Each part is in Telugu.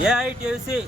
ఏఐటీయూసీ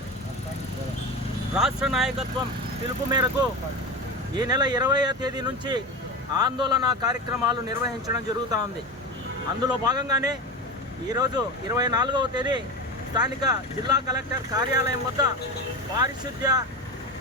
రాష్ట్ర నాయకత్వం పిలుపు మేరకు ఈ నెల 20వ తేదీ నుంచి ఆందోళన కార్యక్రమాలు నిర్వహించడం జరుగుతూ ఉంది. అందులో భాగంగానే ఈరోజు 24వ తేదీ స్థానిక జిల్లా కలెక్టర్ కార్యాలయం వద్ద పారిశుద్ధ్య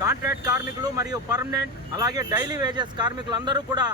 కాంట్రాక్ట్ కార్మికులు మరియు పర్మనెంట్ అలాగే డైలీ వేజెస్ కార్మికులందరూ కూడా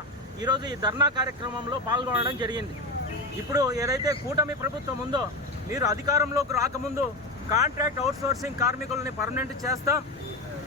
ఈరోజు ఈ ధర్నా కార్యక్రమంలో పాల్గొనడం జరిగింది. ఇప్పుడు ఏదైతే కూటమి ప్రభుత్వం ఉందో, మీరు అధికారంలోకి రాకముందు కాంట్రాక్ట్ అవుట్సోర్సింగ్ కార్మికులని పర్మనెంట్ చేస్తాం,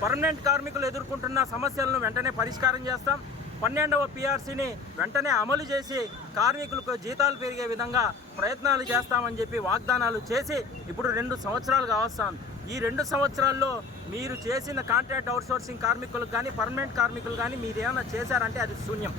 పర్మనెంట్ కార్మికులు ఎదుర్కొంటున్న సమస్యలను వెంటనే పరిష్కారం చేస్తాం, 12వ PRCని వెంటనే అమలు చేసి కార్మికులకు జీతాలు పెరిగే విధంగా ప్రయత్నాలు చేస్తామని చెప్పి వాగ్దానాలు చేసి ఇప్పుడు 2 సంవత్సరాలు కావస్తాం. ఈ 2 సంవత్సరాల్లో మీరు చేసిన కాంట్రాక్ట్ అవుట్సోర్సింగ్ కార్మికులకు కానీ పర్మనెంట్ కార్మికులు కానీ మీరు ఏమైనా చేశారంటే అది శూన్యం.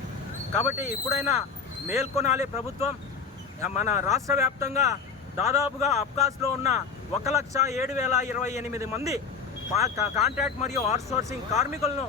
కాబట్టి ఇప్పుడైనా మేల్కొనాలి ప్రభుత్వం. మన రాష్ట్ర వ్యాప్తంగా దాదాపుగా అబ్కాస్లో ఉన్న 1,07,028 మంది కాంట్రాక్ట్ మరియు అవుట్సోర్సింగ్ కార్మికులను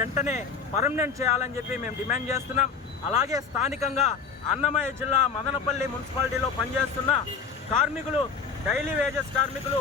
వెంటనే పర్మనెంట్ చేయాలని చెప్పి మేము డిమాండ్ చేస్తున్నాం. అలాగే స్థానికంగా అన్నమయ్య జిల్లా మదనపల్లి మున్సిపాలిటీలో పనిచేస్తున్న కార్మికులు, డైలీ వేజెస్ కార్మికులు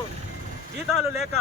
జీతాలు లేక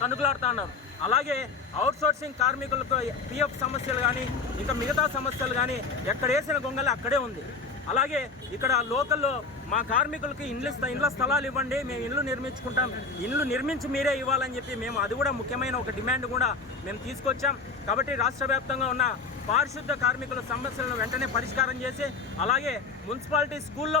కనుగలాడుతున్నారు. అలాగే అవుట్సోర్సింగ్ కార్మికులకు PF సమస్యలు కానీ ఇంకా మిగతా సమస్యలు కానీ ఎక్కడ వేసిన గొంగలి అక్కడే ఉంది. అలాగే ఇక్కడ లోకల్లో మా కార్మికులకి ఇండ్ల స్థలాలు ఇవ్వండి, మేము ఇల్లు నిర్మించుకుంటాం, ఇల్లు నిర్మించి మీరే ఇవ్వాలని చెప్పి మేము అది కూడా ముఖ్యమైన ఒక డిమాండ్ కూడా మేము తీసుకొచ్చాం. కాబట్టి రాష్ట్ర వ్యాప్తంగా ఉన్న పారిశుద్ధ కార్మికుల సమస్యలను వెంటనే పరిష్కారం చేసి అలాగే మున్సిపాలిటీ స్కూల్లో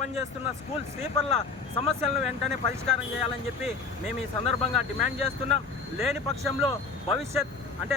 పనిచేస్తున్న స్కూల్ స్వీపర్ల సమస్యలను వెంటనే పరిష్కారం చేయాలని చెప్పి మేము ఈ సందర్భంగా డిమాండ్ చేస్తున్నాం. లేని పక్షంలో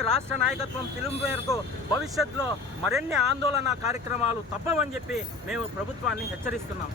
రాష్ట్ర నాయకత్వం పిలుపు మేరకు భవిష్యత్తులో మరిన్ని ఆందోళన కార్యక్రమాలు తప్పవని చెప్పి మేము ప్రభుత్వాన్ని హెచ్చరిస్తున్నాం.